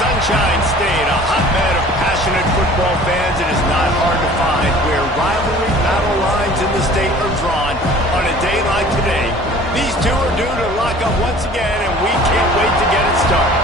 Sunshine State, a hotbed of passionate football fans. It is not hard to find where rivalry battle lines in the state are drawn on a day like today. These two are due to lock up once again, and we can't wait to get it started.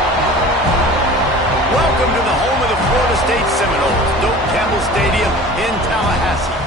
Welcome to the home of the Florida State Seminoles, Doak Campbell Stadium in Tallahassee.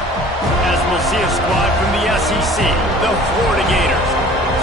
As we'll see a squad from the SEC, the Florida Gators,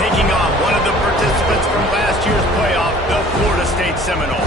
taking on one of the participants from last year's playoff, the Florida State Seminoles.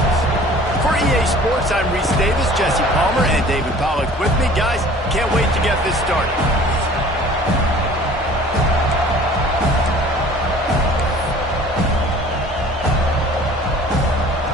For EA Sports, I'm Reese Davis, Jesse Palmer, and David Pollack with me. Guys, can't wait to get this started.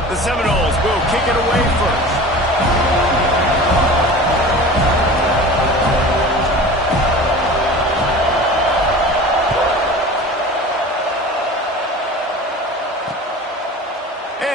The Seminoles will kick it away first.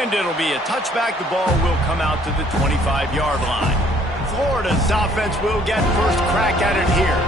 And it'll be a touchback. The ball will come out to the 25-yard line. Florida's offense will get first crack at it here.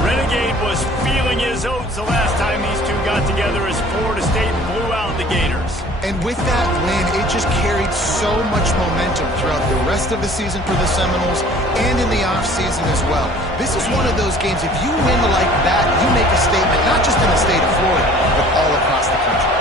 Renegade was feeling his oats the last time these two got together as Florida State blew out the Gators. And with that win, it just carried so much momentum throughout the rest of the season for the Seminoles and in the offseason as well. This is one of those games, if you win like that, you make a statement, not just in the state of Florida, but all across the country.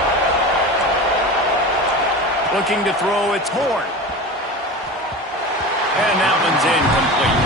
Looking to throw, it's Horn. And that one's incomplete.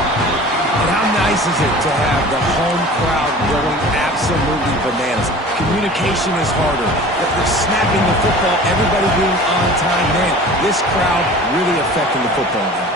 And how nice is it to have the home crowd going absolutely bananas? Communication is harder. They're snapping the football, everybody being on time. Man, this crowd really affecting the football now.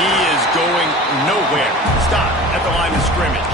He is going nowhere. Stop at the line of scrimmage.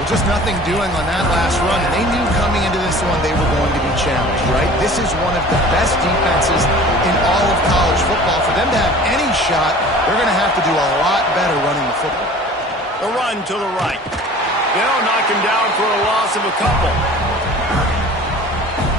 Well, just nothing doing on that last run, and they knew coming into this one they were going to be challenged, right? This is one of the best defenses in all of college football. For them to have any shot, they're going to have to do a lot better running the football. The run to the right. They'll knock him down for a loss of a couple.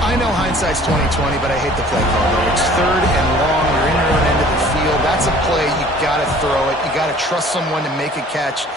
I know hindsight's 20/20, but I hate the play call, though. It's third and long. You're in your own end of the field. That's a play. You got to throw it. You got to trust someone to make a catch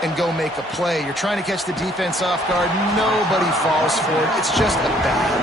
and go make a play. You're trying to catch the defense off guard. Nobody falls for it. It's just a bad.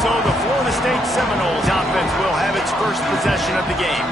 So the Florida State Seminoles offense will have its first possession of the game.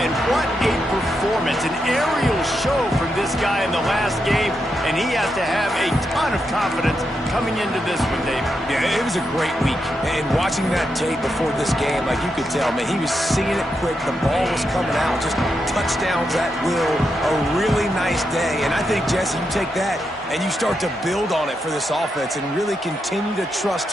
And what a performance, an aerial show from this guy in the last game, and he has to have a ton of confidence coming into this one, Dave. Yeah, it was a great week. And watching that tape before this game, like you could tell, man, he was seeing it quick. The ball was coming out, just touchdowns at will. A really nice day. And I think, Jesse, you take that and you start to build on it for this offense and really continue to trust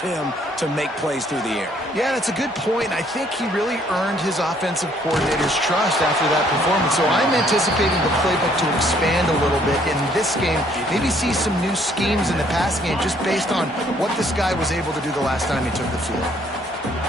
him to make plays through the air. Yeah, that's a good point. I think he really earned his offensive coordinator's trust after that performance. So I'm anticipating the playbook to expand a little bit in this game. Maybe see some new schemes in the pass game just based on what this guy was able to do the last time he took the field.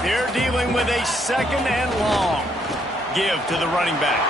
They're dealing with a second and long. Give to the running back.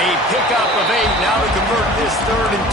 A pickup of 8 now to convert this 3rd and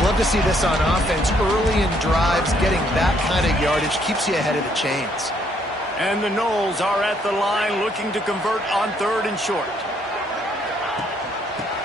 2. Love to see this on offense. Early in drives, getting that kind of yardage keeps you ahead of the chains. And the Noles are at the line looking to convert on 3rd and short.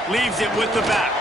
Leaves it with the back.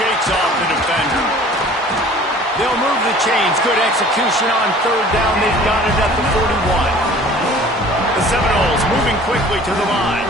Shakes off the defender. They'll move the chains. Good execution on 3rd down. They've got it at the 41. The Seminoles moving quickly to the line.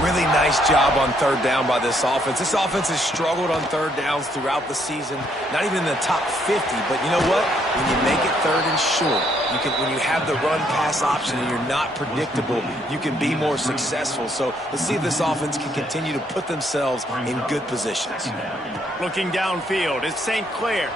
Really nice job on 3rd down by this offense. This offense has struggled on 3rd downs throughout the season. Not even in the top 50, but you know what? When you make it 3rd and short, when you have the run-pass option and you're not predictable, you can be more successful. So let's see if this offense can continue to put themselves in good positions. Looking downfield, it's St. Clair.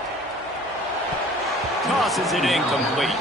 Tosses it incomplete.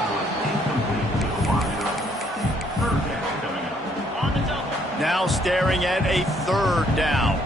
Now staring at a 3rd down.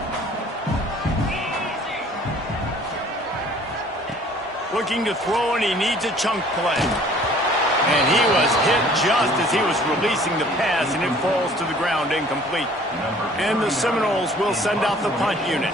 Looking to throw, and he needs a chunk play. And he was hit just as he was releasing the pass, and it falls to the ground incomplete. And the Seminoles will send out the punt unit.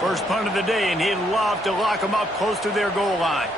First punt of the day, and he'd love to lock them up close to their goal line.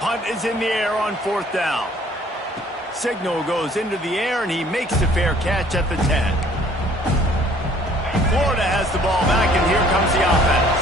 Punt is in the air on 4th down. Signal goes into the air, and he makes the fair catch at the 10. Florida has the ball back, and here comes the offense.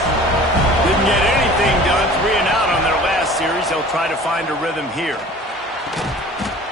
series, they'll try to find a rhythm here.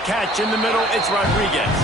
Catch in the middle, it's Rodriguez.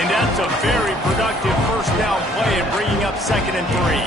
And that's a very productive first down play and bringing up 2nd and 3.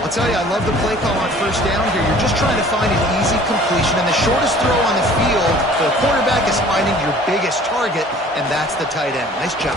I'll tell you, I love the play call on first down here. You're just trying to find an easy completion, and the shortest throw on the field, the quarterback is finding your biggest target, and that's the tight end. Nice job.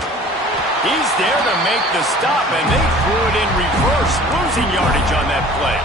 He's there to make the stop, and they threw it in reverse, losing yardage on that play.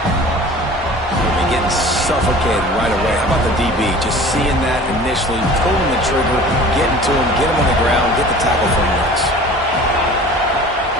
You're getting suffocated right away. How about the DB? Just seeing that initially, pulling the trigger, getting to him, get him on the ground, get the tackle for him next.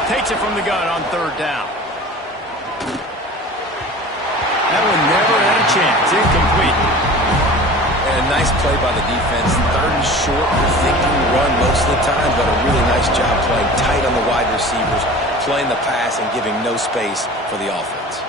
Takes it from the gun on 3rd down. That one never had a chance. Incomplete. And a nice play by the defense. 3rd and short. You're thinking run most of the time, but a really nice job playing tight on the wide receivers, playing the pass and giving no space for the offense.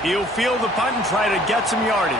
He'll field the punt and try to get some yardage.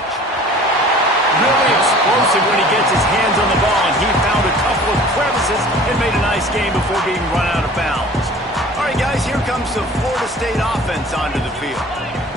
Really explosive when he gets his hands on the ball, and he found a couple of crevices and made a nice game before being run out of bounds. All right, guys, here comes the Florida State offense onto the field.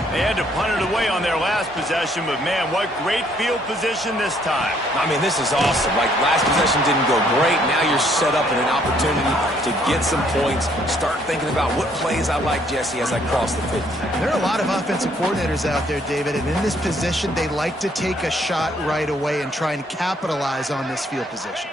They had to punt it away on their last possession, but, man, what great field position this time. I mean, this is awesome. Like, last possession didn't go great. Now you're set up in an opportunity to get some points. Start thinking about what plays I like, Jesse, as I cross the 50. There are a lot of offensive coordinators out there, David, and in this position, they like to take a shot right away and try and capitalize on this field position.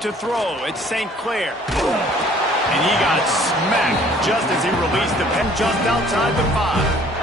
To throw, it's St. Clair. And he got smacked just as he released the pen just outside the 5.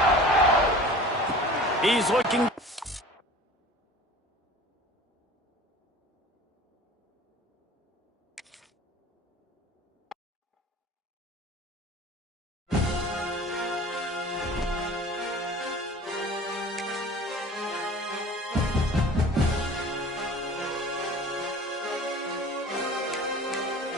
He's looking.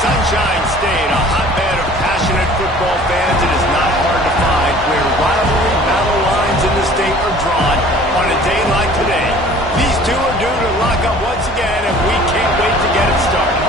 Sunshine State, a hotbed of passionate football fans. It is not hard to find where rivalry battle lines in the state are drawn on a day like today. These two are due to lock up once again, and we can't wait to get it started.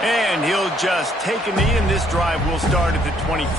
And he'll just take a knee, and this drive will start at the 25.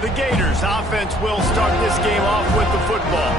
The Gators offense will start this game off with the football.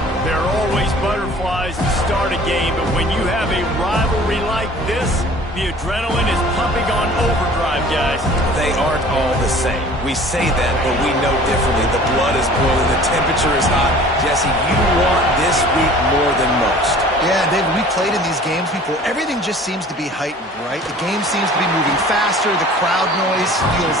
There are always butterflies to start a game, but when you have a rivalry like this, the adrenaline is pumping on overdrive, guys. They aren't all the same. We say that, but we know differently. The blood is boiling. The temperature is hot. Jesse, you want this week more than most. Yeah, David, we played in these games before. Everything just seems to be heightened, right? The game seems to be moving faster. The crowd noise feels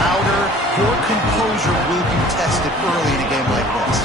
louder. Your composure will be tested early in a game like this.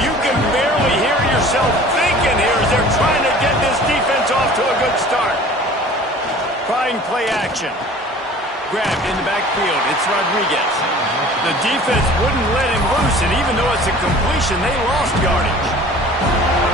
You can barely hear yourself thinking here as they're trying to get this defense off to a good start. Trying play action. Grabbed in the backfield. It's Rodriguez. The defense wouldn't let him loose, and even though it's a completion, they lost yardage.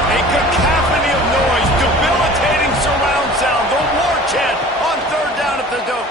A cacophony of noise, debilitating surround sound, the war chant on 3rd down at the Doak.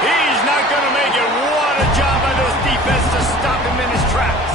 He's not going to make it. What a job by this defense to stop him in his tracks.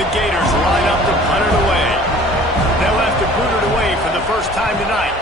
The Gators line up to punt it away. They'll have to boot it away for the first time tonight.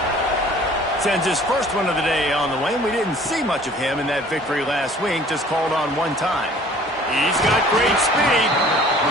Sends his first one of the day on the way, and we didn't see much of him in that victory last week, just called on one time. He's got great speed.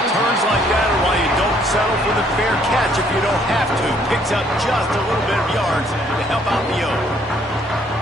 Returns like that are why you don't settle for the fair catch if you don't have to. Picks up just a little bit of yards to help out the Oak.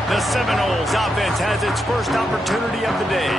The Seminoles offense has its first opportunity of the day.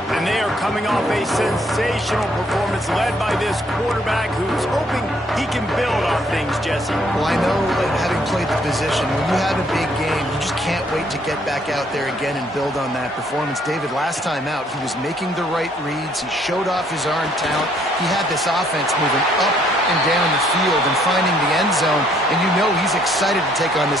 And they are coming off a sensational performance led by this quarterback who's hoping he can build on things Jesse? Well, I know, having played the position, when you have a big game, you just can't wait to get back out there again and build on that performance. David, last time out, he was making the right reads. He showed off his arm talent. He had this offense moving up and down the field and finding the end zone, and you know he's excited to take on this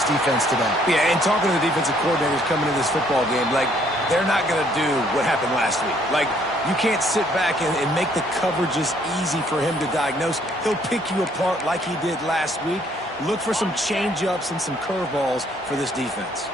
defense today. Yeah, and talking to the defensive coordinators coming into this football game, like, they're not going to do what happened last week. Like, you can't sit back and make the coverages easy for him to diagnose. He'll pick you apart like he did last week. Look for some change-ups and some curveballs for this defense.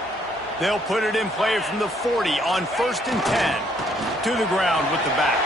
They'll put it in play from the 40 on 1st and 10. To the ground with the back.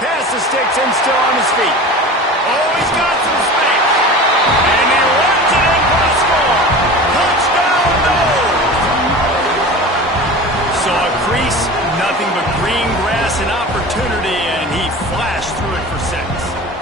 Pass the sticks and still on his feet. Oh, he's got some space. And he runs it in for the score. Touchdown, no! Saw a crease, nothing but green grass and opportunity, and he flashed through it for 6.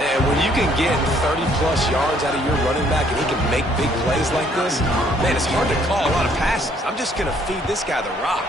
And when you can get 30-plus yards out of your running back and he can make big plays like this, man, it's hard to call a lot of passes. I'm just going to feed this guy the rock.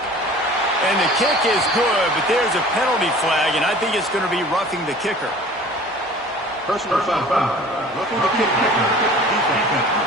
And the kick is good, but there's a penalty flag, and I think it's going to be roughing the kicker. Personal foul. Roughing the kicker. Defense.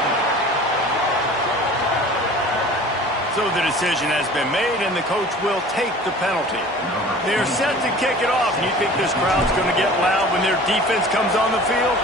So the decision has been made, and the coach will take the penalty. They're set to kick it off, and you think this crowd's going to get loud when their defense comes on the field?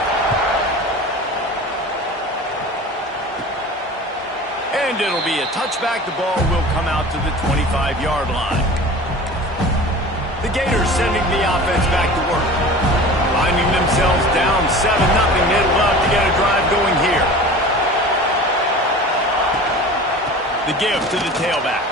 And it'll be a touchback. The ball will come out to the 25-yard line. The Gators sending the offense back to work. Finding themselves down 7-0. They'd love to get a drive going here. The give to the tailback.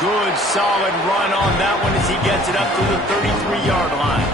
Good, solid run on that one as he gets it up to the 33-yard line.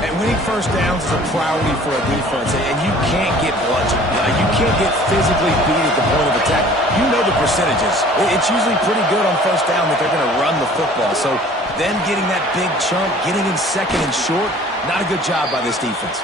And winning first downs is a priority for a defense, and you can't get bludgeoned. You can't get physically beat at the point of attack. You know the percentages. It's usually pretty good on first down that they're going to run the football. So then getting that big chunk, getting in second and short, not a good job by this defense.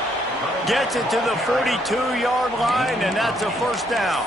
Gets it to the 42-yard line, and that's a first down.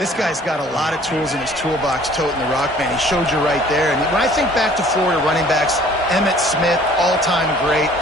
This guy's got a lot of tools in his toolbox toting the rock, man. He showed you right there. And when I think back to Florida running backs, Emmitt Smith, all-time great.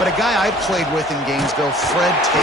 But a guy I played with in Gainesville, Fred Taker.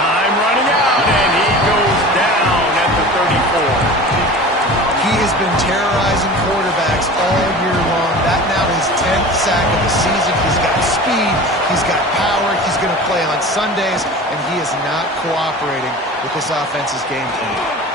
Time running out, and he goes down at the 34. He has been terrorizing quarterbacks all year long. That now his 10th sack of the season. He's got speed. He's got power. He's going to play on Sundays, and he is not cooperating with this offense's game plan.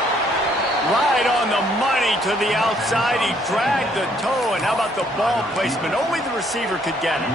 Right on the money to the outside. He dragged the toe, and how about the ball placement? Only the receiver could get it.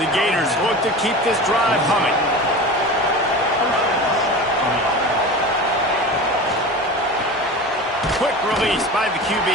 The Gators look to keep this drive humming. Quick release by the QB.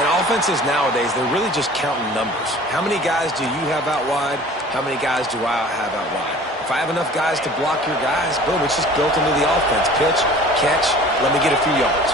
And offenses nowadays, they're really just counting numbers. How many guys do you have out wide? How many guys do I have out wide? If I have enough guys to block your guys, boom, it's just built into the offense. Pitch, catch, let me get a few yards.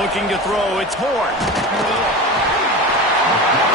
Looking to throw, it's Horn.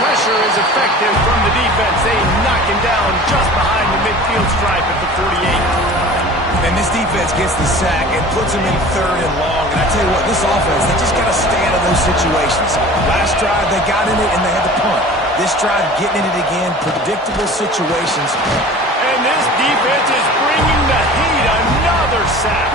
Pressure is effective from the defense. They knock him down just behind the midfield stripe at the 48. And this defense gets the sack and puts him in 3rd and long. And I tell you what, this offense, they just got to stay out of those situations. Last drive, they got in it and they had to punt. This drive, getting in it again, predictable situations. And this defense is bringing the heat. Another sack.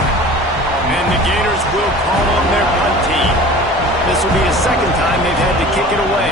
And the Gators will call on their punt team. This will be the second time they've had to kick it away.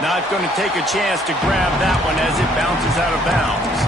Not going to take a chance to grab that one as it bounces out of bounds.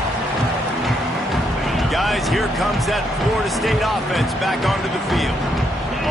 Guys, here comes that Florida State offense back onto the field.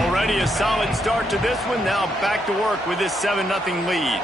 Already a solid start to this one. Now back to work with this 7-0 lead.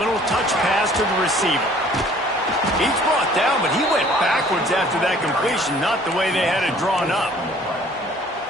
Little touch pass to the receiver. He's brought down, but he went backwards after that completion, not the way they had it drawn up.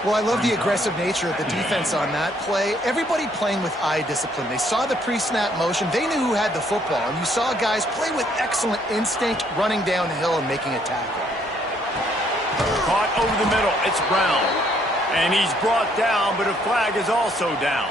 Well, I love the aggressive nature of the defense on that play. Everybody playing with eye discipline. They saw the pre-snap motion. They knew who had the football, and you saw guys play with excellent instinct, running down the hill and making a tackle. Caught over the middle. It's Brown. And he's brought down, but a flag is also down.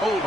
Hold.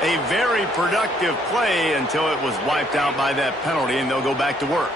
A very productive play until it was wiped out by that penalty, and they'll go back to work.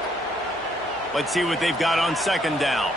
Let's see what they've got on 2nd down.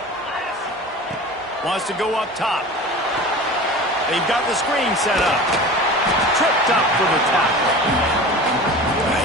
Wants to go up top. They've got the screen set up. Tripped up for the tackle.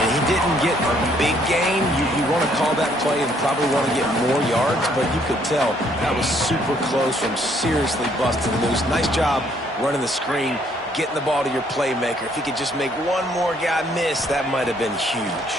He didn't get a big gain. You want to call that play and probably want to get more yards, but you could tell that was super close from seriously busting loose. Nice job running the screen, getting the ball to your playmaker. If he could just make one more guy miss, that might have been huge.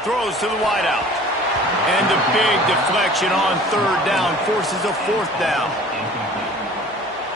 Throws to the wideout. And a big deflection on third down forces a fourth down.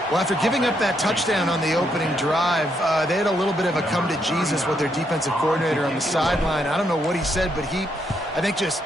Well, after giving up that touchdown on the opening drive, they had a little bit of a come-to-Jesus with their defensive coordinator on the sideline. I don't know what he said, but he, I think, just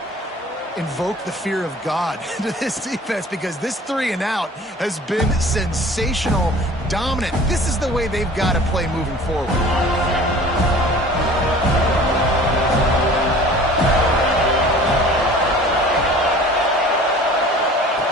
invoked the fear of God into this defense because this 3-and-out has been sensational, dominant. This is the way they've got to play moving forward.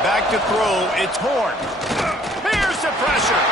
Back to throw, it's Horn. Here's the pressure.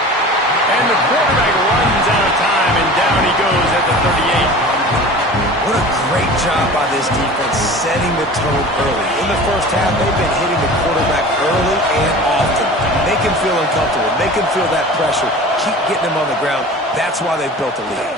And the quarterback runs out of time, and down he goes at the 38. What a great job by this defense setting the tone early. In the first half, they've been hitting the quarterback early and often. Make him feel uncomfortable. Make him feel that pressure. Keep getting him on the ground. That's why they've built a lead.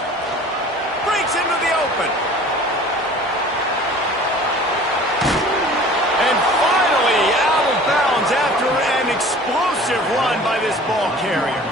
Breaks into the open. And finally out of bounds after an explosive run by this ball carrier.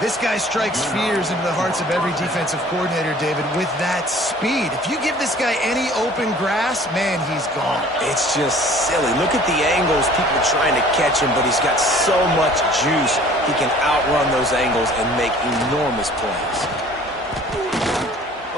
This guy strikes fears into the hearts of every defensive coordinator, David, with that speed. If you give this guy any open grass, man, he's gone. It's just silly. Look at the angles, people trying to catch him, but he's got so much juice. He can outrun those angles and make enormous plays.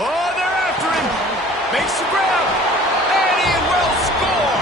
Oh, they're after him. Makes the grab. And he will score.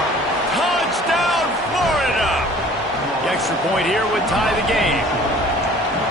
Touchdown, Florida. The extra point here would tie the game.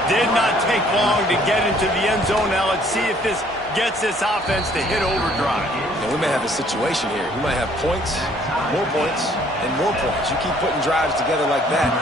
Did not take long to get into the end zone. Now let's see if this gets this offense to hit overdrive. Now we may have a situation here. We might have points, and more points. You keep putting drives together like that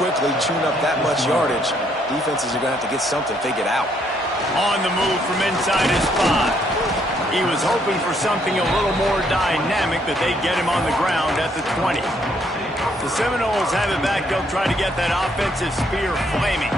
quickly, chewing up that much yardage, defenses are going to have to get something figured out. On the move from inside his 5. He was hoping for something a little more dynamic, that they'd get him on the ground at the 20. The Seminoles have it back. They'll try to get that offensive spear flaming.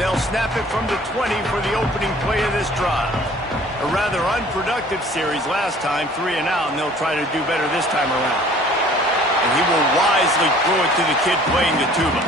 They'll snap it from the 20 for the opening play of this drive. A rather unproductive series last time, 3-and-out, and they'll try to do better this time around. And he will wisely throw it to the kid playing the tuba.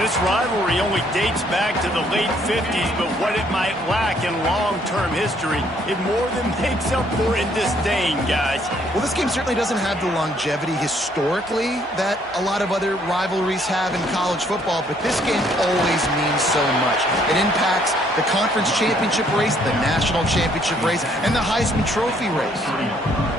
This rivalry only dates back to the late 50s, but what it might lack in long-term history, it more than makes up for in disdain, guys. Well, this game certainly doesn't have the longevity historically that a lot of other rivalries have in college football, but this game always means so much. It impacts the conference championship race, the national championship race, and the Heisman Trophy race.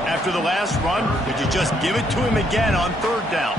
After the last run, would you just give it to him again on third down?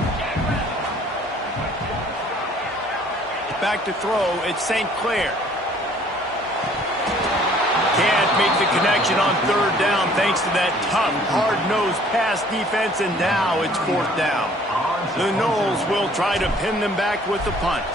Back to throw, it's St. Clair. Can't make the connection on third down thanks to that tough, hard-nosed pass defense, and now it's fourth down. The Noles will try to pin them back with the punt.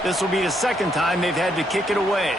This will be the second time they've had to kick it away.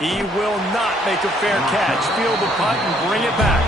He will not make a fair catch. Field the punt and bring it back.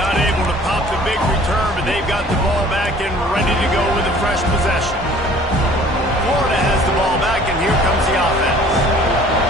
Not able to pop the big return, but they've got the ball back and ready to go with a fresh possession. Florida has the ball back, and here comes the offense.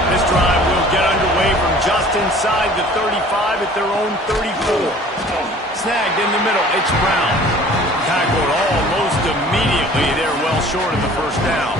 This drive will get underway from just inside the 35 at their own 34. Snagged in the middle, it's Brown. Tackled almost immediately. They're well short of the first down.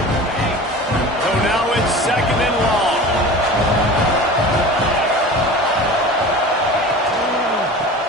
So now it's second and long.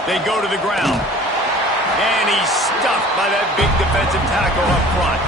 They go to the ground. And he's stuffed by that big defensive tackle up front.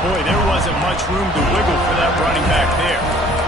Boy, there wasn't much room to wiggle for that running back there.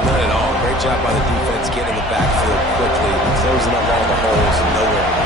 Not at all. Great job by the defense getting the backfield quickly, closing up all the holes and nowhere to go.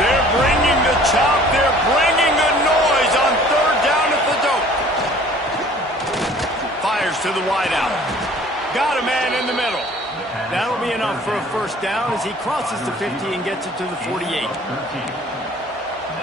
They're bringing the chop. They're bringing the noise on third down at the dope. Fires to the wideout. Got a man in the middle. That'll be enough for a first down as he crosses the 50 and gets it to the 48.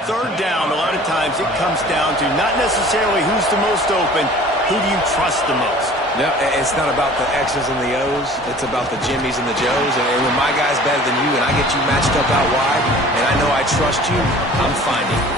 Third down, a lot of times it comes down to not necessarily who's the most open, who do you trust the most? No, it's not about the X's and the O's. It's about the Jimmies and the Joes. And when my guy's better than you and I get you matched up out wide and I know I trust you, I'm finding you.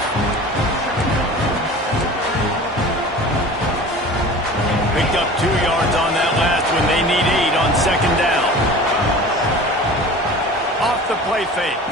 breakaway fake.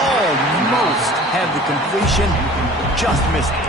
Almost had the completion, just missed it.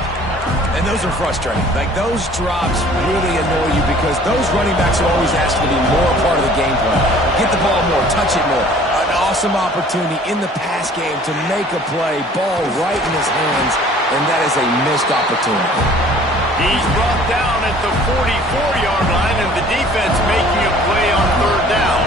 And those are frustrating. Like, those drops really annoy you because those running backs are always asked to be more a part of the game plan. Get the ball more, touch it more. An awesome opportunity in the pass game to make a play, ball right in his hands, and that is a missed opportunity. He's brought down at the 44-yard line, and the defense making a play on third down.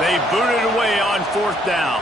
They booted away on fourth down.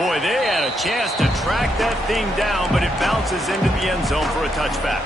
Boy, they had a chance to track that thing down, but it bounces into the end zone for a touchback.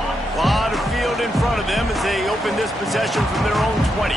A lot of field in front of them as they open this possession from their own 20.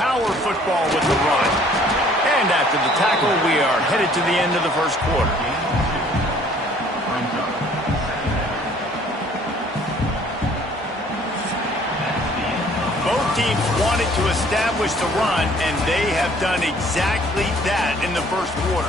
Power football with the run. And after the tackle, we are headed to the end of the first quarter. Both teams wanted to establish the run, and they have done exactly that in the first quarter.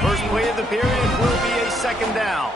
First play of the period will be a second down.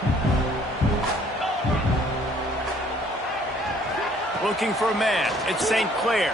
Looking for a man. It's St. Clair.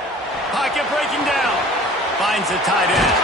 Pocket breaking down. Finds the tight end.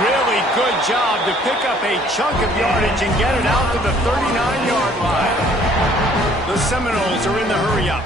Really good job to pick up a chunk of yardage and get it out to the 39-yard line. The Seminoles are in the hurry-up.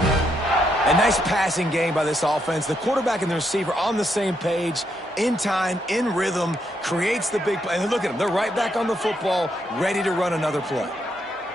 A nice passing game by this offense. The quarterback and the receiver on the same page, in time, in rhythm, creates the big play. And look at them. They're right back on the football, ready to run another play.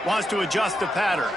Wants to adjust the pattern.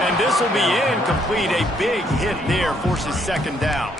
And this will be incomplete. A big hit there forces second down.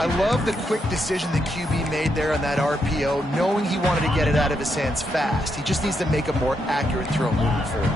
I love the quick decision the QB made there on that RPO, knowing he wanted to get it out of his hands fast. He just needs to make a more accurate throw moving forward.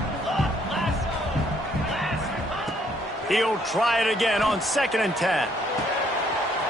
He'll try it again on 2nd and 10.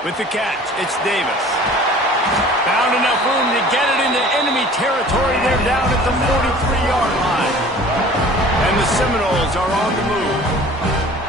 With the catch, it's Davis. Found enough room to get it into enemy territory. They're down at the 43-yard line. And the Seminoles are on the move.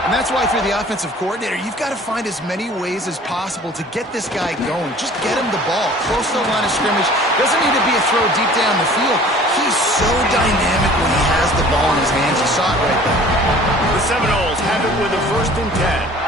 And that's why, through the offensive coordinator, you've got to find as many ways as possible to get this guy going. Just get him the ball close to the line of scrimmage. Doesn't need to be a throw deep down the field. He's so dynamic when he has the ball in his hands. You saw it right there. The Seminoles have it with a 1st and 10.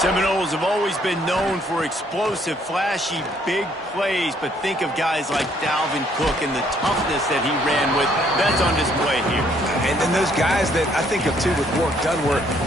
Seminoles have always been known for explosive, flashy, big plays, but think of guys like Dalvin Cook and the toughness that he ran with. That's on display here. And then those guys that I think of, too, with Warrick Dunn,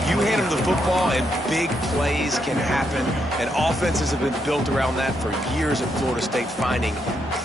you hand them the football and big plays can happen. And offenses have been built around that for years at Florida State, finding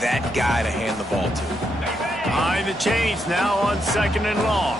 that guy to hand the ball to. Behind the chains now on 2nd and long.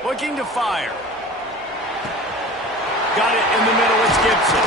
Looking to fire. Got it in the middle, it's Gibson.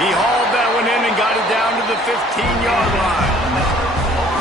He hauled that one in and got it down to the 15-yard line.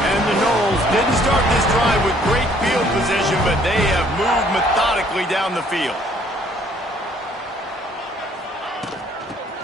And the Noles didn't start this drive with great field position, but they have moved methodically down the field.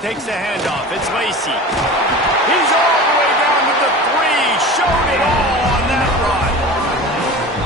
Takes the handoff, it's Lacey. He's all the way down to the 3, showed it all on that run.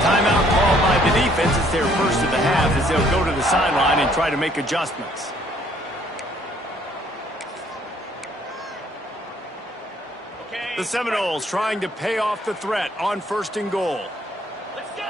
Timeout called by the defense. It's their first of the half as they'll go to the sideline and try to make adjustments. The Seminoles trying to pay off the threat on 1st and goal. Let's go.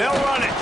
They'll run it.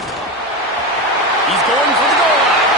He's going for the goal line.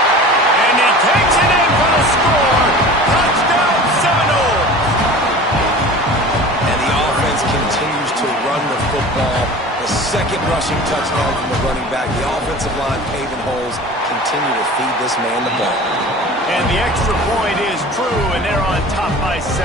And he takes it in for the score. Touchdown Seminoles. And the offense continues to run the football. The second rushing touchdown from the running back. The offensive line paving holes, continue to feed this man the ball. And the extra point is true, and they're on top by 7.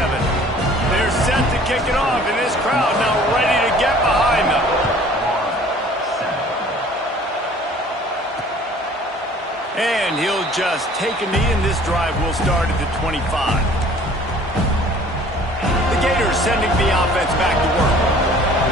They're set to kick it off, and this crowd now ready to get behind them. And he'll just take a knee, and this drive will start at the 25. The Gators sending the offense back to work.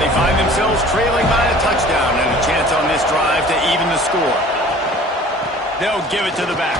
They find themselves trailing by a touchdown and a chance on this drive to even the score. They'll give it to the back.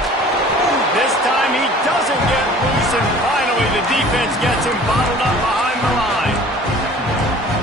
This time he doesn't get loose, and finally the defense gets him bottled up behind the line.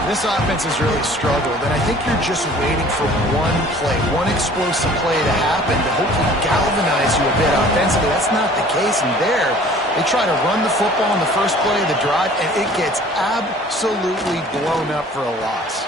This offense has really struggled, and I think you're just waiting for one play, one explosive play to happen to hopefully galvanize you a bit offensively. That's not the case, and there they try to run the football in the first play of the drive, and it gets absolutely blown up for a loss.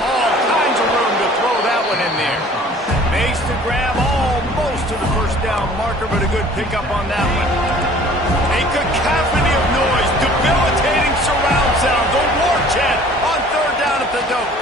All kinds of room to throw that one in there. Makes the grab almost to the first down marker, but a good pickup on that one. A cacophony of noise, debilitating surround sound, the war chant on third down at the dope.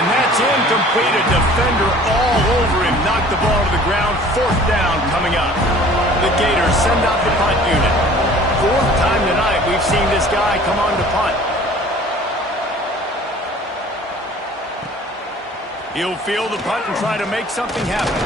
And that's incomplete, a defender all over him, knocked the ball to the ground, fourth down coming up. The Gators send out the punt unit. Fourth time tonight we've seen this guy come on to punt. He'll field the punt and try to make something happen.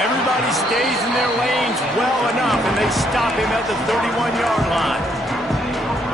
Everybody stays in their lanes well enough, and they stop him at the 31-yard line.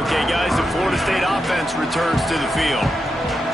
Okay, guys, the Florida State offense returns to the field.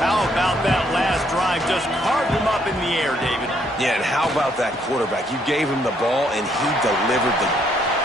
How about that last drive? Just carved him up in the air, David. Yeah, and how about that quarterback? You gave him the ball, and he delivered the...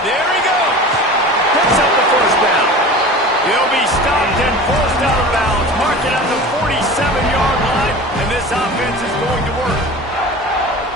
There he goes. Picks up the first down. He'll be stopped and forced out of bounds. Mark it at the 47-yard line, and this offense is going to work.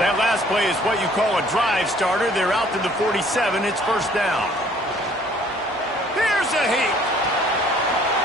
That last play is what you call a drive starter. They're out to the 47. It's first down. Here's a heat.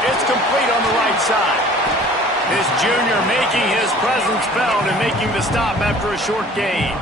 It's complete on the right side. This junior making his presence felt and making the stop after a short gain.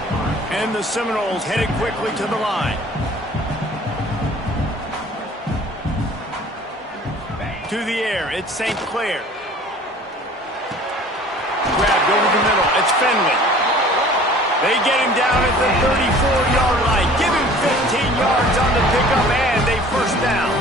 And the Seminoles headed quickly to the line. To the air, it's St. Clair. Grabbed over the middle, it's Finley. They get him down at the 34-yard line. Give him 15 yards on the pickup, and a first down.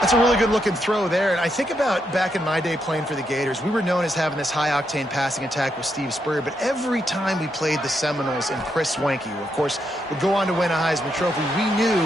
That's a really good-looking throw there. And I think about back in my day playing for the Gators, we were known as having this high-octane passing attack with Steve Spurrier, but every time we played the Seminoles and Chris Wenke, who, of course, would go on to win a Heisman Trophy, we knew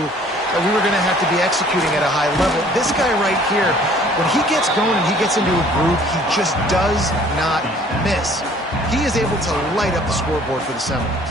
that we were going to have to be executing at a high level. This guy right here, when he gets going and he gets into a groove, he just does not miss. He is able to light up the scoreboard for the Seminoles.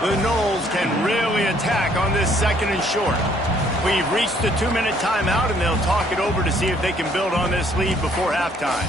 The Noles can really attack on this second and short. We've reached the 2-minute timeout, and they'll talk it over to see if they can build on this lead before halftime.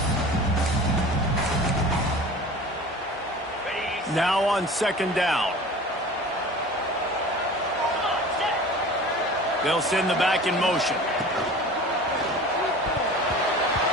Now on second down. They'll send the back in motion.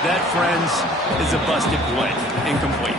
That, friends, is a busted play. Incomplete.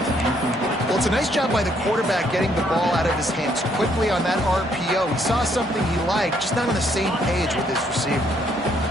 Well, it's a nice job by the quarterback getting the ball out of his hands quickly on that RPO. He saw something he liked, just not on the same page with his receiver.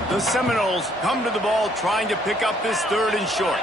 The Seminoles come to the ball trying to pick up this third and short.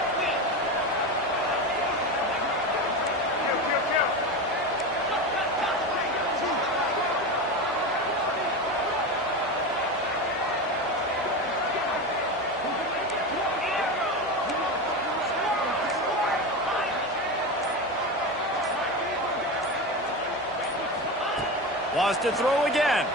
Wants to throw again.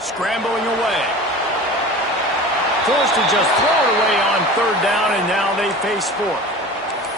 Scrambling away. Forced to just throw it away on third down, and now they face fourth.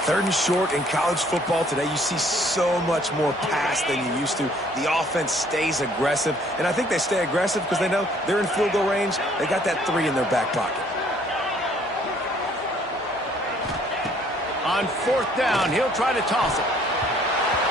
Third and short in college football today, you see so much more pass than you used to. The offense stays aggressive, and I think they stay aggressive because they know they're in field goal range. They got that 3 in their back pocket. On fourth down, he'll try to toss it.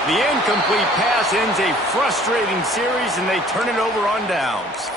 The incomplete pass ends a frustrating series, and they turn it over on downs.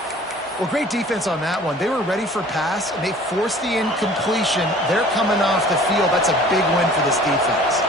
Well, great defense on that one. They were ready for pass, and they forced the incompletion. They're coming off the field. That's a big win for this defense.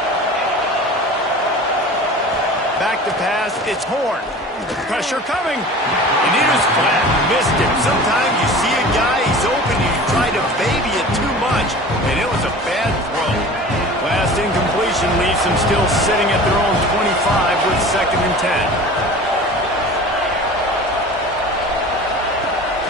Back to pass. It's Horn. Pressure coming. And he was flat. Missed him. Sometimes you see a guy, he's open, and you try to baby it too much, and it was a bad throw. Last incompletion leaves them still sitting at their own 25 with second and 10.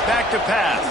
Back to pass.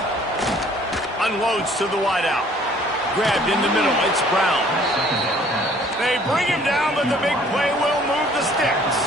Unloads to the wideout. Grabbed in the middle. It's Brown. They bring him down, but the big play will move the sticks.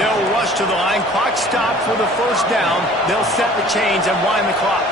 They'll rush to the line. Clock stopped for the first down. They'll set the chains and wind the clock.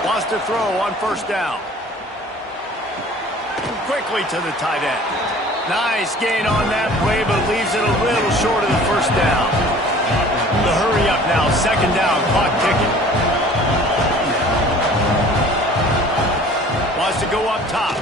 Wants to throw on first down. Quickly to the tight end. Nice gain on that play, but leaves it a little short of the first down. The hurry up now, second down, clock ticking. Wants to go up top.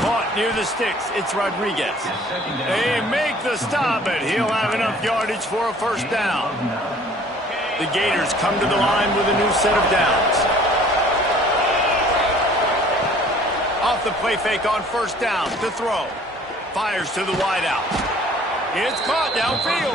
Caught near the sticks, it's Rodriguez. They make the stop, but he'll have enough yardage for a first down. The Gators come to the line with a new set of downs. Off the play fake on first down to throw. Fires to the wideout. It's caught downfield.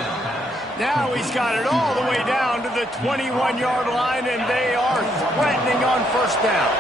Now he's got it all the way down to the 21-yard line, and they are threatening on first down.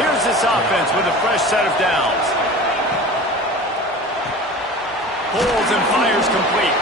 Here's this offense with a fresh set of downs. Pulls and fires complete.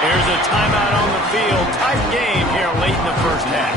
Here's a timeout on the field. Tight game here late in the first half.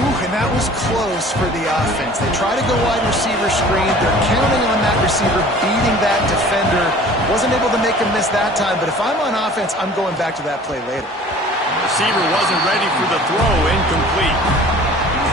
Ooh, and that was close for the offense. They try to go wide receiver screen. They're counting on that receiver beating that defender. Wasn't able to make him miss that time, but if I'm on offense, I'm going back to that play later. Receiver wasn't ready for the throw, incomplete.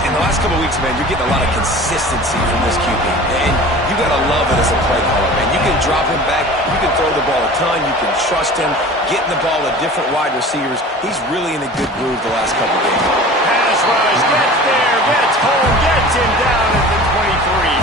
In the last couple of weeks, man, you're getting a lot of consistency from this QB. And you got to love it as a play caller, man. You can drop him back. You can throw the ball a ton. You can trust him. Getting the ball to different wide receivers. He's really in a good groove the last couple of games. Pass rush, gets there, gets home, gets him down at the 23.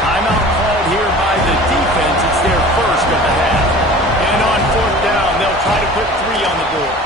Timeout called here by the defense. It's their first of the half. And on fourth down, they'll try to put 3 on the board.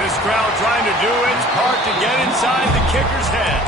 This crowd trying to do its part to get inside the kicker's head.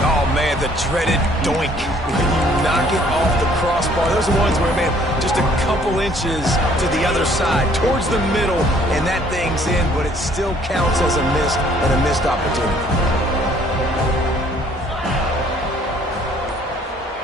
Oh, man, the dreaded doink. When you knock it off the crossbar, those are ones where, man, just a couple inches to the other side, towards the middle, and that thing's in, but it still counts as a miss and a missed opportunity.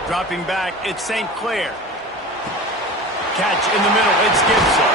Dropping back, it's St. Clair. Catch in the middle, it's Gibson.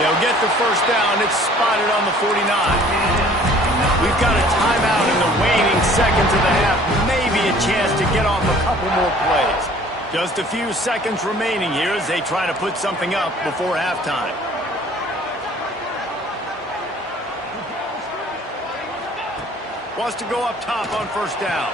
They'll get the first down. It's spotted on the 49. We've got a timeout in the waning seconds of the half. Maybe a chance to get off a couple more plays. Just a few seconds remaining here as they try to put something up before halftime. Wants to go up top on first down.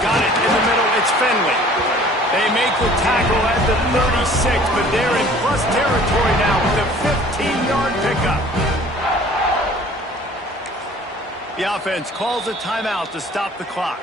Got it in the middle. It's Finley. They make the tackle at the 36, but they're in plus territory now with a 15-yard pickup. The offense calls a timeout to stop the clock.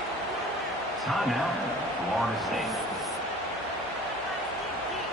Timeout, Florida State.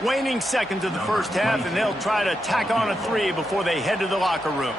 Waning seconds of the first half, and they'll try to tack on a 3 before they head to the locker room.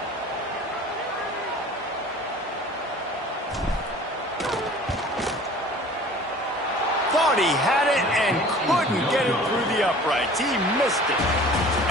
Thought he had it and couldn't get it through the uprights. He missed it.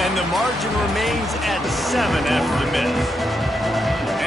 And the margin remains at 7 after the miss.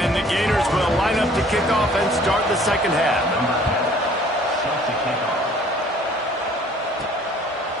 And the Gators will line up to kick off and start the second half.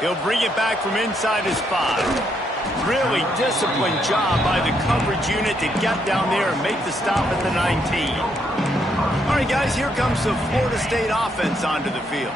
He'll bring it back from inside his 5. Really disciplined job by the coverage unit to get down there and make the stop at the 19. All right, guys, here comes the Florida State offense onto the field.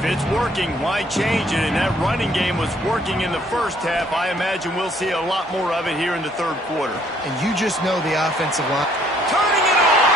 If it's working, why change it? And that running game was working in the first half. I imagine we'll see a lot more of it here in the third quarter. And you just know the offensive line. Turning it on!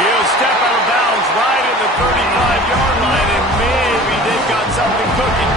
He'll step out of bounds right at the 35-yard line, and maybe they've got something cooking.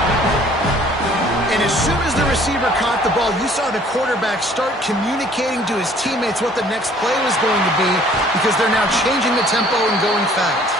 And as soon as the receiver caught the ball, you saw the quarterback start communicating to his teammates what the next play was going to be because they're now changing the tempo and going fast.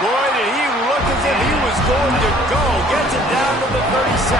Boy, did he look as if he was going to go. Gets it down to the 37.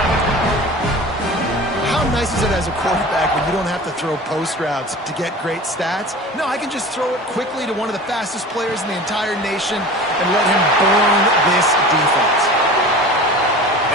How nice is it as a quarterback when you don't have to throw post routes to get great stats? No, I can just throw it quickly to one of the fastest players in the entire nation and let him burn this defense.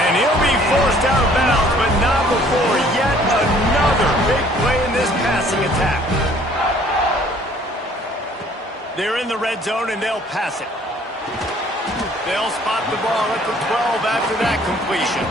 And he'll be forced out of bounds, but not before yet another big play in this passing attack. They're in the red zone, and they'll pass it. They'll spot the ball at the 12 after that completion.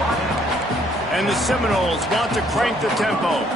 And the Seminoles want to crank the tempo.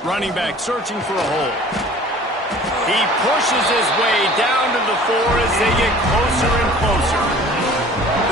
Running back searching for a hole. He pushes his way down to the 4 as they get closer and closer.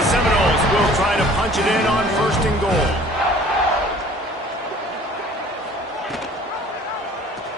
The Seminoles will try to punch it in on first and goal.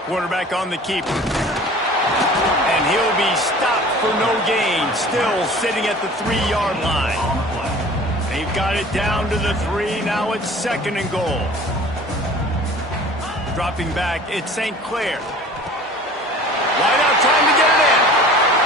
Quarterback on the keeper. And he'll be stopped for no gain, still sitting at the 3-yard line. They've got it down to the 3. Now it's 2nd and goal. Dropping back, it's St. Clair. Wide out trying to get it in.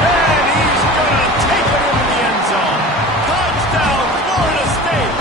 And he's going to take it into the end zone. Touchdown, Florida State.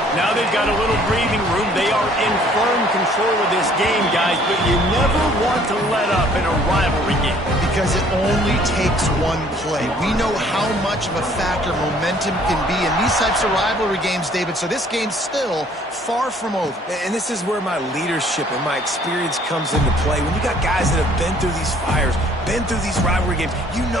Now they've got a little breathing room. They are in firm control of this game, guys, but you never want to let up in a rivalry game. Because it only takes one play. We know how much of a factor momentum can be in these types of rivalry games, David, so this game's still far from over. And this is where my leadership and my experience comes into play. When you got guys that have been through these fires, been through these rivalry games, you know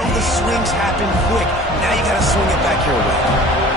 the swings happen quick. Now you got to swing it back your way.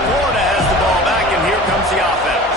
Florida has the ball back, and here comes the offense.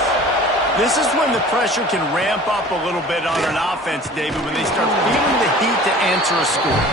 This is when the pressure can ramp up a little bit on an offense, David, when they start feeling the heat to answer a score.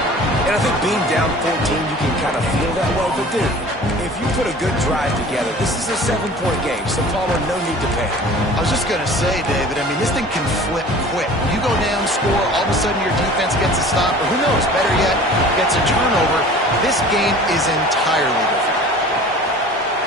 And I think being down 14, you can kind of feel that way. But, dude, if you put a good drive together, this is a 7-point game, so Palmer, no need to panic. I was just going to say, David, I mean, this thing can flip quick. You go down, score, all of a sudden your defense gets a stop, or who knows, better yet, gets a turnover. This game is entirely different.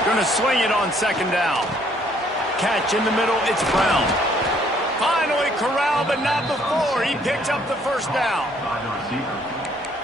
Going to swing it on 2nd down. Catch in the middle, it's Brown. Finally corralled, but not before. He picks up the 1st down.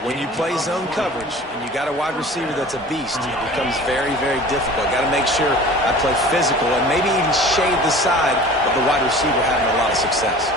When you play zone coverage and you got a wide receiver that's a beast, it becomes very, very difficult. Got to make sure I play physical and maybe even shade the side of the wide receiver having a lot of success.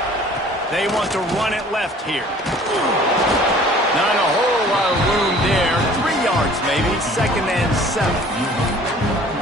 They want to run it left here. Not a whole lot of room there. 3 yards maybe, 2nd and 7.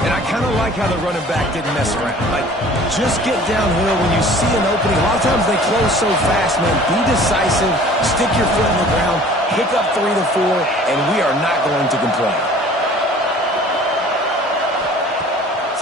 And I kind of like how the running back didn't mess around. Like, just get downhill when you see an opening. A lot of times they close so fast, man. Be decisive, stick your foot in the ground, pick up 3 to 4, and we are not going to complain.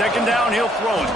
2nd down, he'll throw it.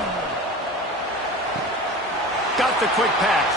Got the quick pass.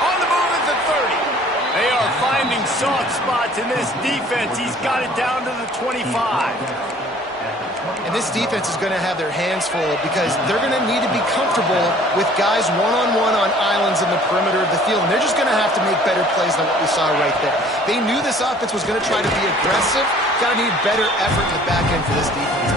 On the move at the 30. They are finding soft spots in this defense. He's got it down to the 25. And this defense is going to have their hands full because they're going to need to be comfortable with guys one-on-one on islands in the perimeter of the field. And they're just going to have to make better plays than what we saw right there. They knew this offense was going to try to be aggressive. Got to need better effort in the back end for this defense.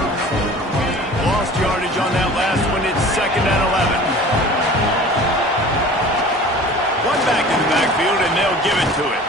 Lost yardage on that last one. It's 2nd and 11. One back in the backfield, and they'll give it to it.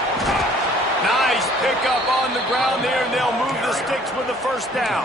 Nice pickup on the ground there, and they'll move the sticks with the 1st down.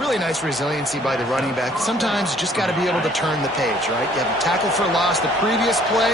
Really nice resiliency by the running back. Sometimes you just got to be able to turn the page, right? You have a tackle for loss the previous play,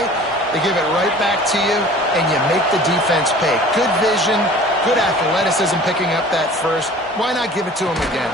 they give it right back to you, and you make the defense pay. Good vision, good athleticism picking up that first. Why not give it to him again?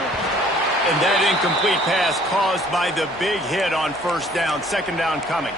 And that incomplete pass caused by the big hit on 1st down, 2nd down coming.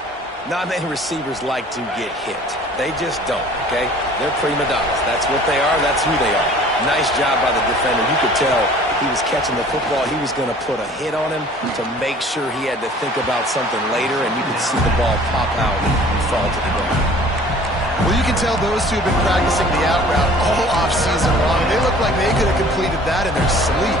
Not many receivers like to get hit. They just don't, okay? They're prima donnas. That's what they are. That's who they are. Nice job by the defender. You could tell he was catching the football. He was going to put a hit on him to make sure he had to think about something later, and you could see the ball pop out and fall to the ground. Well, you can tell those two have been practicing the out route all offseason long. They look like they could have completed that in their sleep.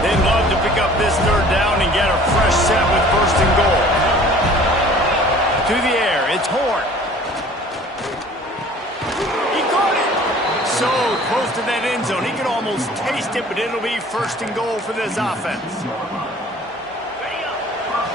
They'd love to pick up this 3rd down and get a fresh set with 1st and goal. To the air, it's Horn. He caught it. So close to that end zone. He could almost taste it, but it'll be 1st and goal for this offense.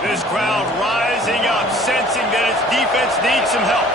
This crowd rising up, sensing that its defense needs some help.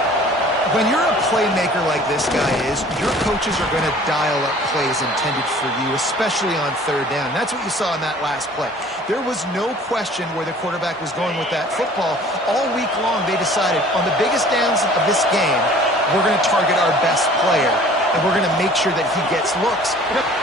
When you're a playmaker like this guy is, your coaches are going to dial up plays intended for you, especially on 3rd down. That's what you saw in that last play. There was no question where the quarterback was going with that football. All week long, they decided on the biggest downs of this game, we're going to target our best player, and we're going to make sure that he gets looks.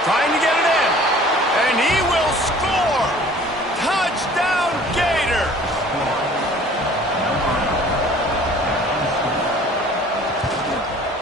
Trying to get it in, and he will score. Touchdown, Gators.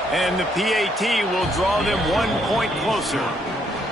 And the PAT will draw them 1 point closer.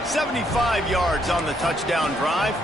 75 yards on the touchdown drive.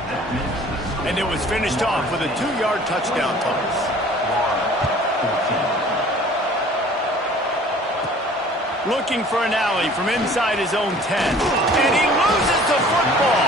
And it was finished off with a 2-yard touchdown toss. Looking for an alley from inside his own 10. And he loses the football.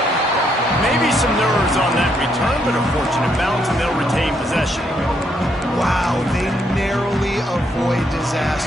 Maybe some nerves on that return, but a fortunate bounce, and they'll retain possession. Wow, they narrowly avoid disaster.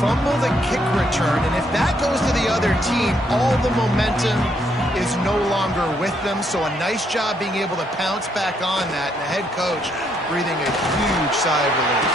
fumble the kick return, and if that goes to the other team, all the momentum is no longer with them. So a nice job being able to pounce back on that, and the head coach breathing a huge sigh of relief.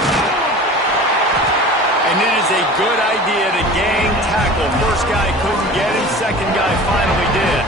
And it is a good idea to gang tackle. First guy couldn't get him, second guy finally did.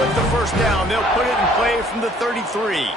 With the first down, they'll put it in play from the 33.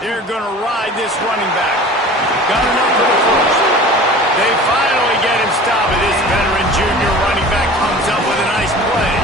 They're going to ride this running back. Got enough for the first. They finally get him stopped. This veteran junior running back comes up with a nice play.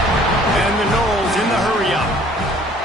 And the Noles in the hurry-up.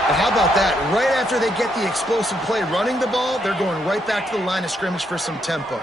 And how about that? Right after they get the explosive play running the ball, they're going right back to the line of scrimmage for some tempo.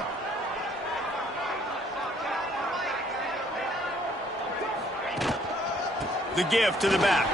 The give to the back.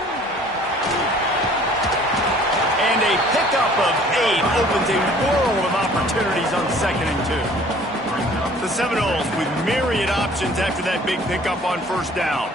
And a pickup of 8 opens a world of opportunities on 2nd and 2. The Seminoles with myriad options after that big pickup on first down.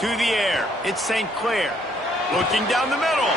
To the air, it's St. Clair. Looking down the middle.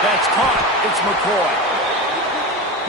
That's caught. It's McCoy.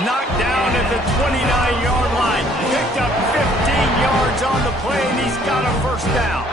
Knocked down at the 29-yard line. Picked up 15 yards on the play, and he's got a first down.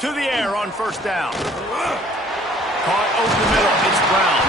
To the air on first down. Caught over the middle. It's Brown.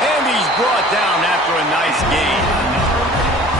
And he's brought down after a nice gain.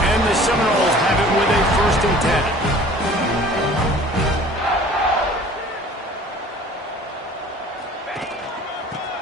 And the Seminoles have it with a 1st and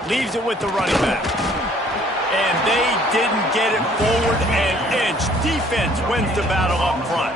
10. Leaves it with the running back. And they didn't get it forward an inch. Defense wins the battle up front.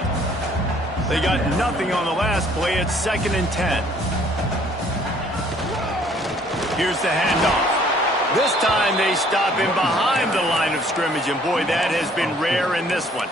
They got nothing on the last play. It's 2nd and 10. Here's the handoff. This time they stop him behind the line of scrimmage, and boy, that has been rare in this one.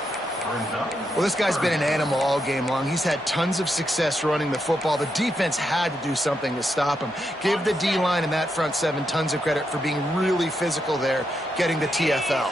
Well, this guy's been an animal all game long. He's had tons of success running the football. The defense had to do something to stop him. Give the D-line and that front 7 tons of credit for being really physical there, getting the TFL.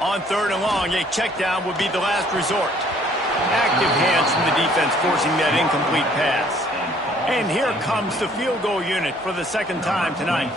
On 3rd and long, a check down would be the last resort. Active hands from the defense forcing that incomplete pass. And here comes the field goal unit for the 2nd time tonight.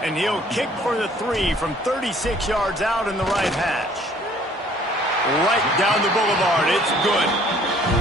And he'll kick for the 3 from 36 yards out in the right hash. Right down the boulevard. It's good.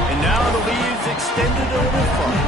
And now the lead's extended a little further.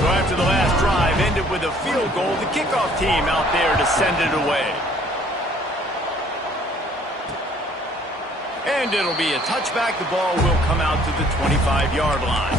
So after the last drive ended with a field goal, the kickoff team out there to send it away. And it'll be a touchback. The ball will come out to the 25-yard line.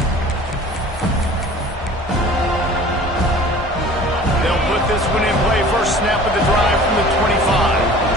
They'll put this one in play. First snap of the drive from the 25.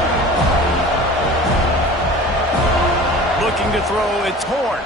Looking to throw, it's Horn.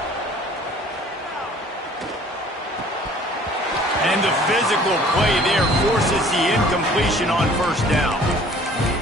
And the physical play there forces the incompletion on first down.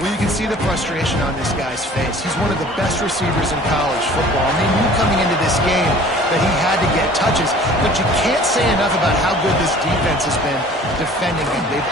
Well, you can see the frustration on this guy's face. He's one of the best receivers in college football, and they knew coming into this game that he had to get touches, but you can't say enough about how good this defense has been defending him.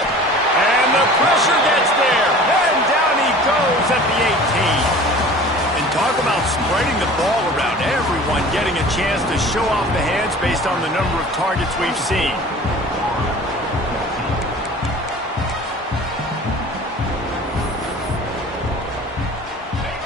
And the pressure gets there, and down he goes at the 18. And talk about spreading the ball around, everyone getting a chance to show off the hands based on the number of targets we've seen.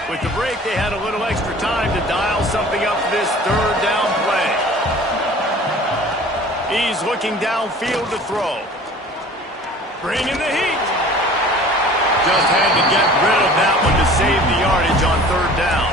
With the break, they had a little extra time to dial something up for this 3rd down play. He's looking downfield to throw. Bringing the heat. Just had to get rid of that one to save the yardage on 3rd down.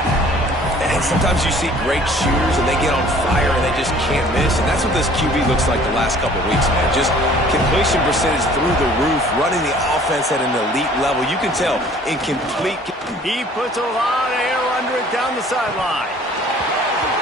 And sometimes you see great shooters and they get on fire and they just can't miss. And that's what this QB looks like the last couple weeks, man. Just completion percentage through the roof, running the offense at an elite level. You can tell in complete... He puts a lot of air under it down the sideline.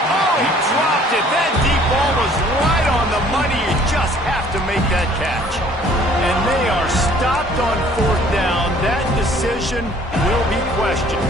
Oh, he dropped it. That deep ball was right on the money. You just have to make that catch. And they are stopped on 4th down. That decision will be questioned.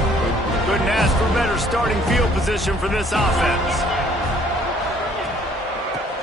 Couldn't ask for better starting field position for this offense.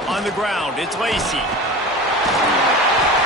On the ground, it's Lacey.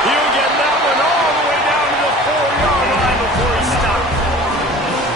He'll get that one all the way down to the 4-yard line before he stops.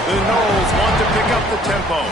The Noles want to pick up the tempo.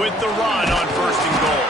with the run on 1st and goal.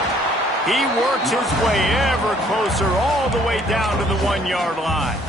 He works his way ever closer all the way down to the 1-yard line.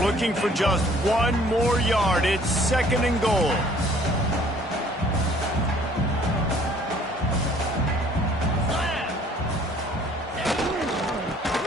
Looking for just 1 more yard. It's 2nd and goal.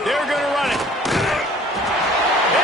They're going to run it.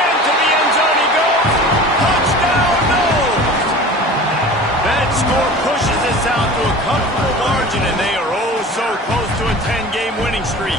Into the end zone he goes. Touchdown, Knowles! That score pushes us out to a comfortable margin, and they are so close to a 10-game winning streak.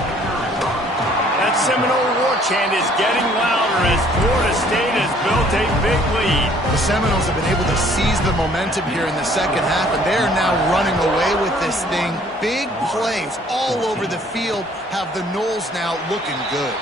That Seminole war chant is getting louder as Florida State has built a big lead. The Seminoles have been able to seize the momentum here in the second half, and they are now running away with this thing. Big plays all over the field have the Noles now looking good.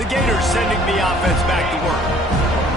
The Gators sending the offense back to work.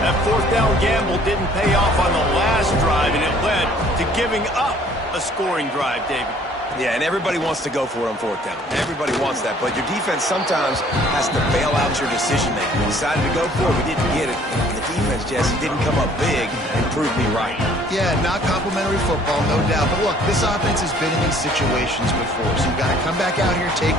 That 4th down gamble didn't pay off on the last drive, and it led to giving up a scoring drive, David. Yeah, and everybody wants to go for it on 4th down. Everybody wants that, but your defense sometimes has to bail out your decision-making. We decided to go for it, we didn't get it. And the defense, Jesse, didn't come up big and prove me right. Yeah, not complimentary football, no doubt. But look, this offense has been in these situations before, so you've got to come back out here, take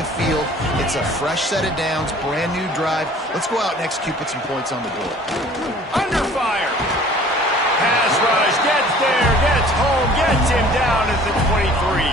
the field. It's a fresh set of downs, brand new drive. Let's go out and execute, put some points on the board. Under fire. Pass rush, gets there, gets home, gets him down at the 23.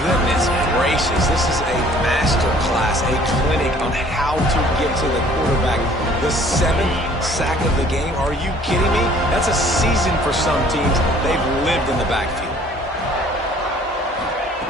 Goodness gracious, this is a master class, a clinic on how to get to the quarterback. The 7th sack of the game, are you kidding me? That's a season for some teams. They've lived in the backfield.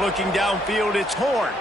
Looking downfield, it's Horn.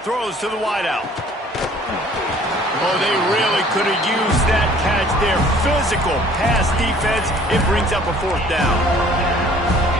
Throws to the wideout. Oh, they really could have used that catch there. Physical pass defense. It brings up a 4th down.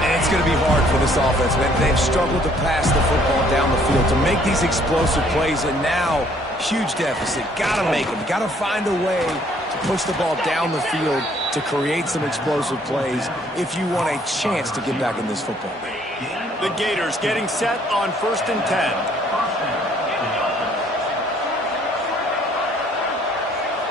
And it's going to be hard for this offense, man. They've struggled to pass the football down the field, to make these explosive plays, and now, huge deficit. Got to make them. Got to find a way to push the ball down the field to create some explosive plays if you want a chance to get back in this football game. The Gators getting set on 1st and 10.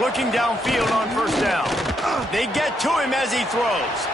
Looking downfield on 1st down. They get to him as he throws.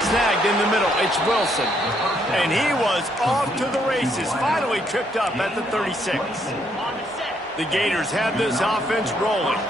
Snagged in the middle, it's Wilson. And he was off to the races, finally tripped up at the 36. The Gators have this offense rolling.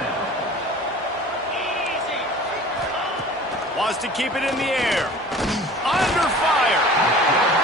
Wants to keep it in the air. Under fire.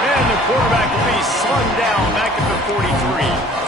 And the quarterback will be slung down back at the 43.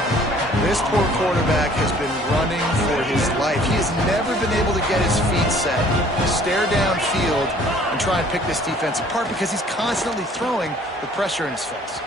This poor quarterback has been running for his life. He has never been able to get his feet set, stare downfield, and try and pick this defense apart because he's constantly throwing the pressure in his face.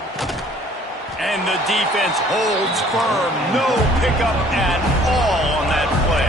And the defense holds firm. No pickup at all on that play.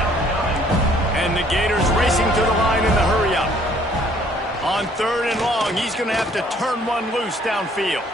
And the Gators racing to the line in the hurry-up. On 3rd and long, he's going to have to turn one loose downfield.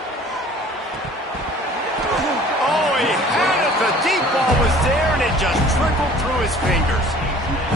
Oh, he had it. The deep ball was there, and it just trickled through his fingers.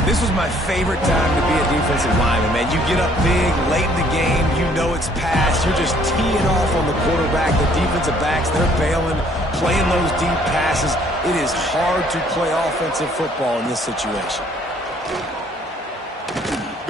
This was my favorite time to be a defensive lineman, man. You get up big, late in the game, you know it's past. You're just teeing off on the quarterback. The defensive backs, they're bailing, playing those deep passes. It is hard to play offensive football in this situation.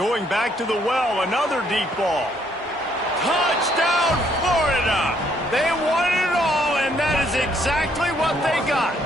Going back to the well, another deep ball. Touchdown, Florida! They won it all, and that is exactly what they got.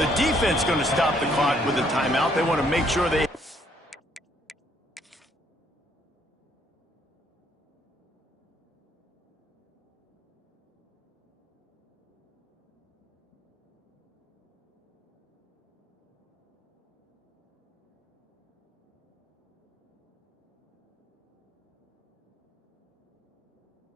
The defense going to stop the clock with a timeout. They want to make sure they...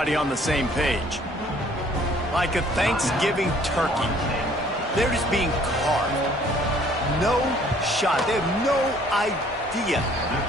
Everybody on the same page. Like a Thanksgiving turkey. They're just being carved. No shot. They have no idea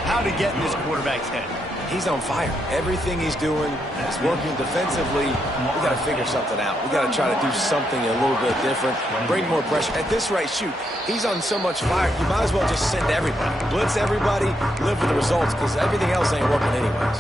how to get in this quarterback's head. he's on fire. Everything he's doing is working defensively. We got to figure something out. We got to try to do something a little bit different, bring more pressure. At this rate, shoot, he's on so much fire, you might as well just send everybody. Blitz everybody, live with the results, because everything else ain't working anyways.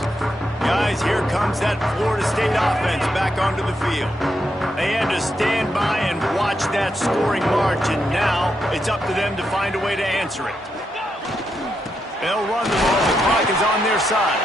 Guys, here comes that Florida State offense back onto the field. They had to stand by and watch that scoring march, and now it's up to them to find a way to answer it. They'll run the ball. The clock is on their side.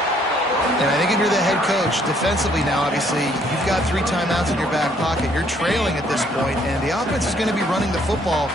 And I think if you're the head coach, defensively now, obviously, you've got 3 timeouts in your back pocket. You're trailing at this point, and the offense is going to be running the football,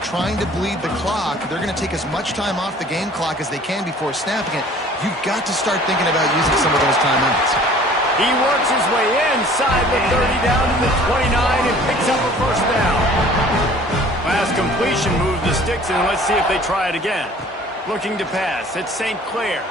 trying to bleed the clock. They're going to take as much time off the game clock as they can before snapping it. You've got to start thinking about using some of those timeouts. He works his way inside the 30 down to the 29 and picks up a first down. Last completion moved the sticks, and let's see if they try it again. Looking to pass. It's St. Clair.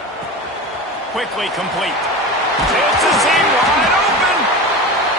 Quickly complete. Chance to see wide open.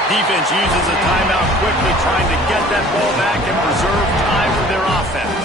Defense uses a timeout quickly, trying to get that ball back and preserve time for their offense.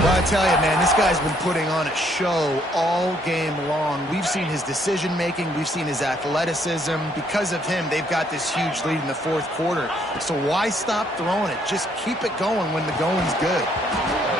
Well, I tell you, man, this guy's been putting on a show all game long. We've seen his decision-making. We've seen his athleticism. Because of him, they've got this huge lead in the 4th quarter. So why stop throwing it? Just keep it going when the going's good.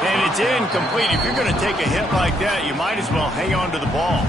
And it's incomplete. If you're going to take a hit like that, you might as well hang on to the ball.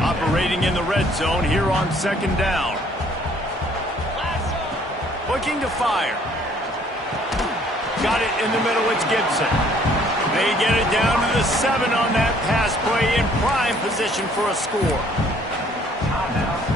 Operating in the red zone here on 2nd down. Looking to fire. Got it in the middle. It's Gibson. They get it down to the 7 on that pass play, in prime position for a score.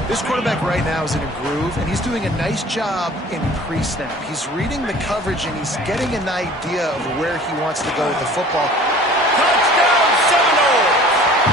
This quarterback right now is in a groove, and he's doing a nice job in pre-snap. He's reading the coverage, and he's getting an idea of where he wants to go with the football. Touchdown Seminoles!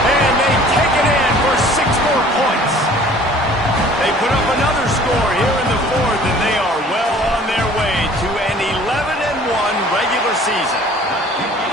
And they take it in for 6 more points. They put up another score here in the 4th, and they are well on their way to an 11-1 regular season.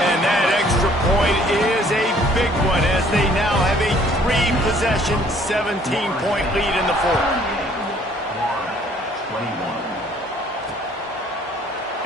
And that extra point is a big one, as they now have a 3-possession, 17-point lead in the 4th.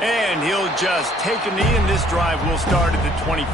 And he'll just take a knee, and this drive will start at the 25.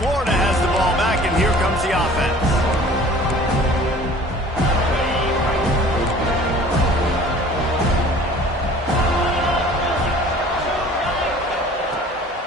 Florida has the ball back, and here comes the offense.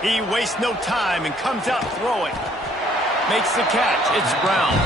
He wastes no time and comes out throwing. Makes the catch. It's Brown.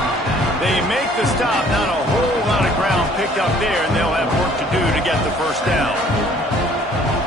They make the stop. Not a whole lot of ground picked up there, and they'll have work to do to get the first down.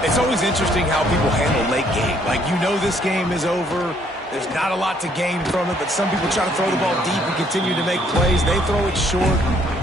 It's always interesting how people handle late game. Like, you know this game is over. There's not a lot to gain from it, but some people try to throw the ball deep and continue to make plays. They throw it short.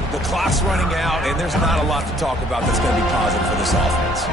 The clock's running out, and there's not a lot to talk about that's going to be positive for this offense.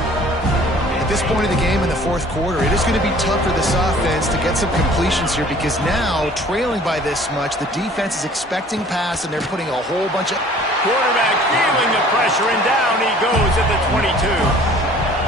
At this point of the game in the 4th quarter, it is going to be tough for this offense to get some completions here, because now, trailing by this much, the defense is expecting pass, and they're putting a whole bunch of... Quarterback feeling the pressure, and down he goes at the 22.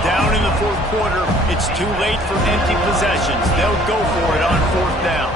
Down in the 4th quarter, it's too late for empty possessions. They'll go for it on 4th down.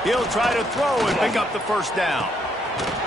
He'll try to throw and pick up the first down.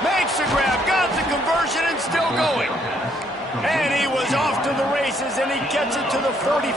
Makes the grab, got the conversion, and still going. And he was off to the races, and he gets it to the 45.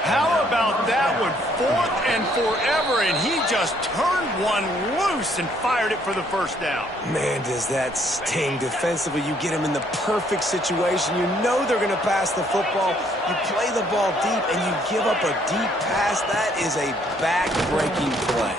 How about that one? 4th and forever, and he just turned one loose and fired it for the first down. Man, does that sting defensively. You get him in the perfect situation. You know they're going to pass the football. You play the ball deep, and you give up a deep pass. That is a back-breaking play.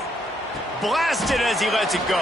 Blasted as he lets it go.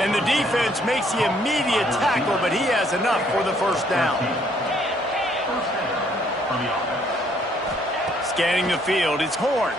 And the defense makes the immediate tackle, but he has enough for the first down. Scanning the field, it's Horn.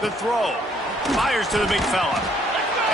The throw. Fires to the big fella.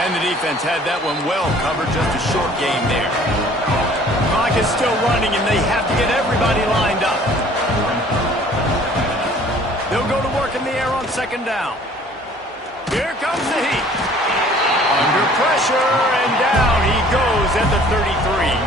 And the defense had that one well covered, just a short game there. Clock is still running, and they have to get everybody lined up. They'll go to work in the air on 2nd down. Here comes the heat. Under pressure, and down he goes at the 33.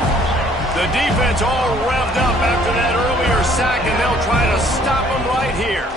The defense all revved up after that earlier sack, and they'll try to stop him right here.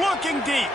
Looking deep.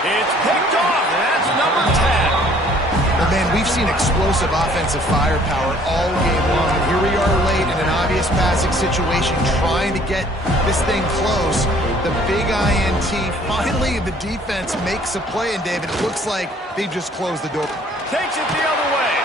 It's picked off, and that's number 10. Well, man, we've seen explosive offensive firepower all game long. And here we are late in an obvious passing situation trying to get this thing close. The big INT. Finally, the defense makes a play. And, David, it looks like they just closed the door. Takes it the other way.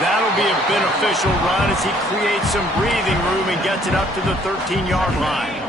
That'll be a beneficial run as he creates some breathing room and gets it up to the 13-yard line.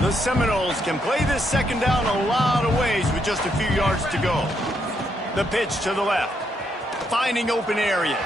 The Seminoles can play this second down a lot of ways with just a few yards to go. The pitch to the left. Finding open areas.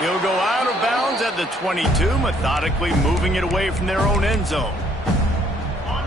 He'll go out of bounds at the 22, methodically moving it away from their own end zone.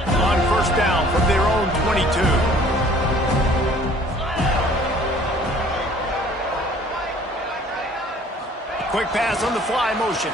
On first down from their own 22. Quick pass on the fly motion.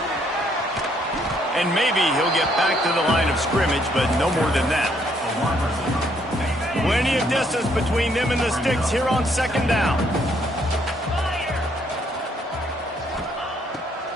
And maybe he'll get back to the line of scrimmage, but no more than that. Plenty of distance between them and the sticks here on second down.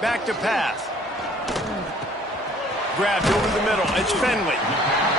Back to pass. Grabbed over the middle. It's Finley.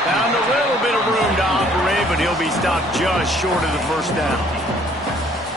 Found a little bit of room to operate, but he'll be stopped just short of the first down.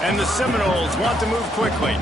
And the Seminoles want to move quickly.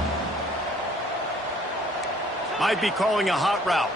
Might be calling a hot route.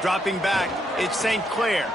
Dropping back, it's St. Clair.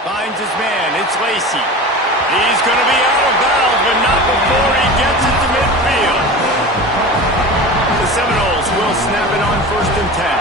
Finds his man, it's Lacey. He's going to be out of bounds, but not before he gets it to midfield. The Seminoles will snap it on 1st and 10.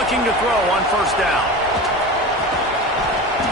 Looking to throw on first down.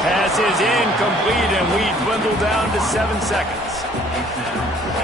Pass is incomplete, and we dwindle down to 7 seconds.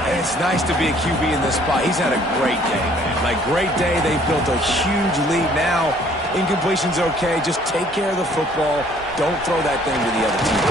And it's nice to be a QB in this spot. He's had a great day, man. Like, great day. They've built a huge lead now. Incompletion's okay. Just take care of the football. Don't throw that thing to the other team.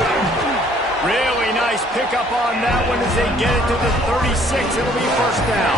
Really nice pickup on that one as they get it to the 36. It'll be first down.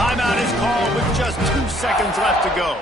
Timeout is called with just 2 seconds left to go.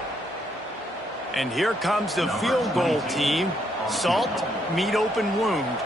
And here comes the field goal team. Salt, meet open wound.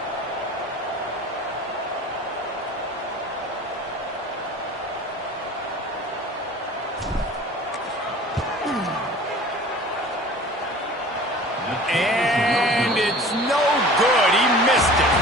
And it's no good. He missed it.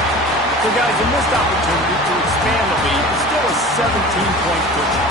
So, guys, a missed opportunity to expand the lead. Still a 17-point cushion.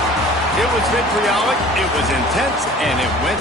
It was vitriolic, it was intense, and it went